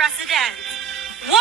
President. 1, 2,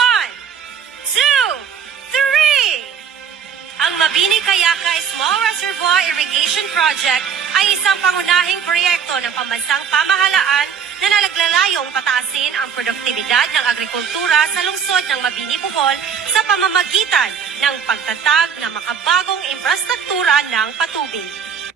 3! Ang Mabini Kayakay Small Reservoir Irrigation Project ay isang pangunahing proyekto ng pambansang pamahalaan na nalaglalayong pataasin ang produktibidad ng agrikultura sa lungsod ng Mabini, Bohol sa pamamagitan ng pagtatag ng makabagong infrastruktura ng patubig.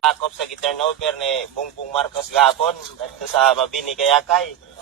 Akop sa turnover ni Bongbong Marcos gahapon dito sa Mabini Kayakay.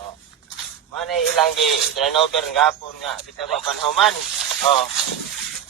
Manay ilang turnover gahapon nga kita ba panhuman.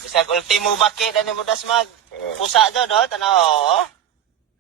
Bisag ultimo bakit ani mo dasmag. Pusa do tanaw.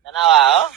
Tanaw.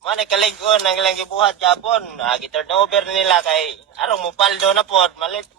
Manay kalig-on ang ilang gibuhat gahapon. Turnover nila kay arong mo paldo na pod. Malita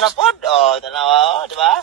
na pod. Tanaw, di ba?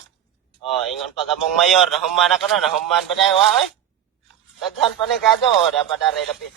Ingon pa gamong mayor na human ako na human ba dai wa oy. Daghan pa ni kado, dapat dari dapit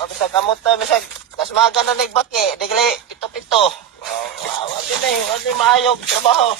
bisa kamot to, bisag kasmaga na nagbaki, digli pito-pito. Wala maayog trabaho.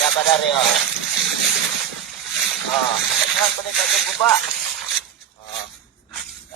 Dapat dari daghan pa ni kado guba.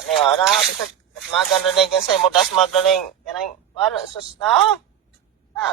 Na, bisag kasmaga na ning kansay mo dasmag na ning kanang para sus na.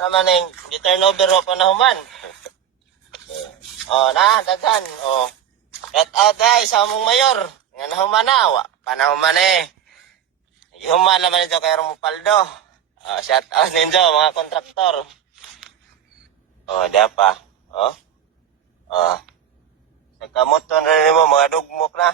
Naman ning turnover pa na human. Daghan. Shout out guys sa among mayor. Nga humana, panahon Human naman ito kay Romupaldo. Shout out ninyo mga kontraktor. Dapa. Nagkamot to na mo mga dugmok na.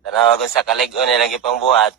Tanaw ko sa kalig-on nilang ipang buhat.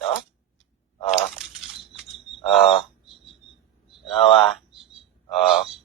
Tanawa.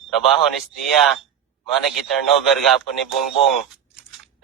Trabaho ni Stia. Mga nag-turnover gapon ni Bongbong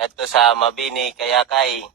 dito sa Mabini Kayakay.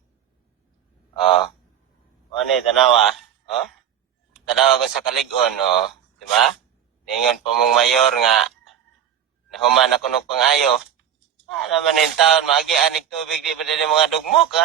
Tanawa. Tanawa ko sa kalig-on. Diba? Ningon pa mong mayor nga nahuman ako ng pangayo. Naman yung taon, magi-anig tubig di ba din mga dugmok,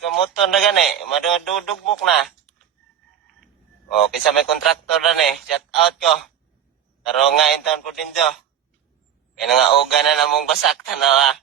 kamuton na gani, madudugmok na. Kisa may kontraktor na shout out ko. Taro nga yung taon po din do. Kaya nga uga na namong basak, tanawa.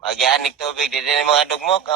Magi-anig tubig di din mga dugmok,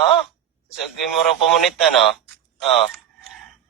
Susugin mo rin pumunita, no?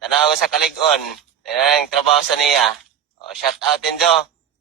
Tanawa ko sa kalig-on. Ang trabaho sa niya. Shout out din do.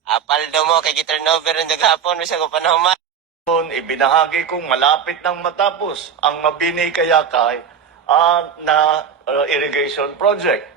Apaldo mo kay turnover ng gahapon, bisa ko panahon. Ibinahagi kong malapit nang matapos ang Mabini Kayakay na irrigation project.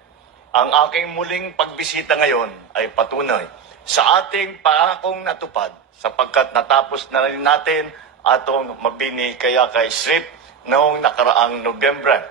Ang aking muling pagbisita ngayon ay patunay sa ating pangakong natupad sapagkat natapos na rin natin atong Mabini Kayakay Strip noong nakaraang Nobyembre.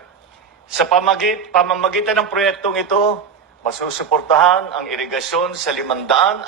Sa pamamagitan ng proyektong ito, masusuportahan ang irigasyon sa 530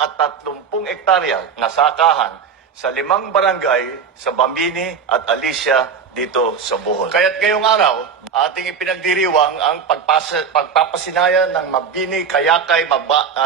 hektarya na sakahan sa 5 barangay sa Bambini at Alicia dito sa Bohol. Kaya't ngayong araw, ating ipinagdiriwang ang pagpapasinayan ng Mabini Kayakay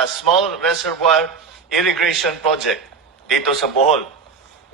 Small Reservoir Irrigation Project dito sa Bohol.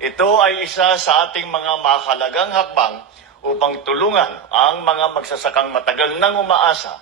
Ito ay isa sa ating mga mahalagang hakbang upang tulungan ang mga magsasakang matagal nang umaasa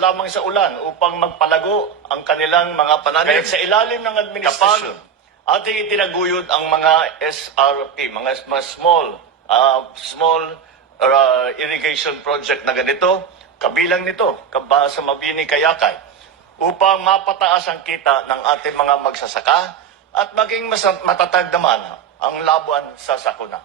lamang sa ulan upang magpalago ang kanilang mga pananim. Kaya sa ilalim ng administrasyon, ating itinaguyod ang mga SRP, mga small irrigation project na ganito, kabilang nito, sa Mabini Kayakay, upang mapataas ang kita ng ating mga magsasaka at maging matatag naman ang laban sa sakuna.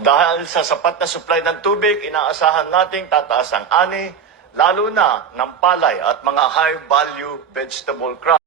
Dahil sa sapat na supply ng tubig, inaasahan nating tataas ang ani, lalo na ng palay at mga high-value vegetable crops.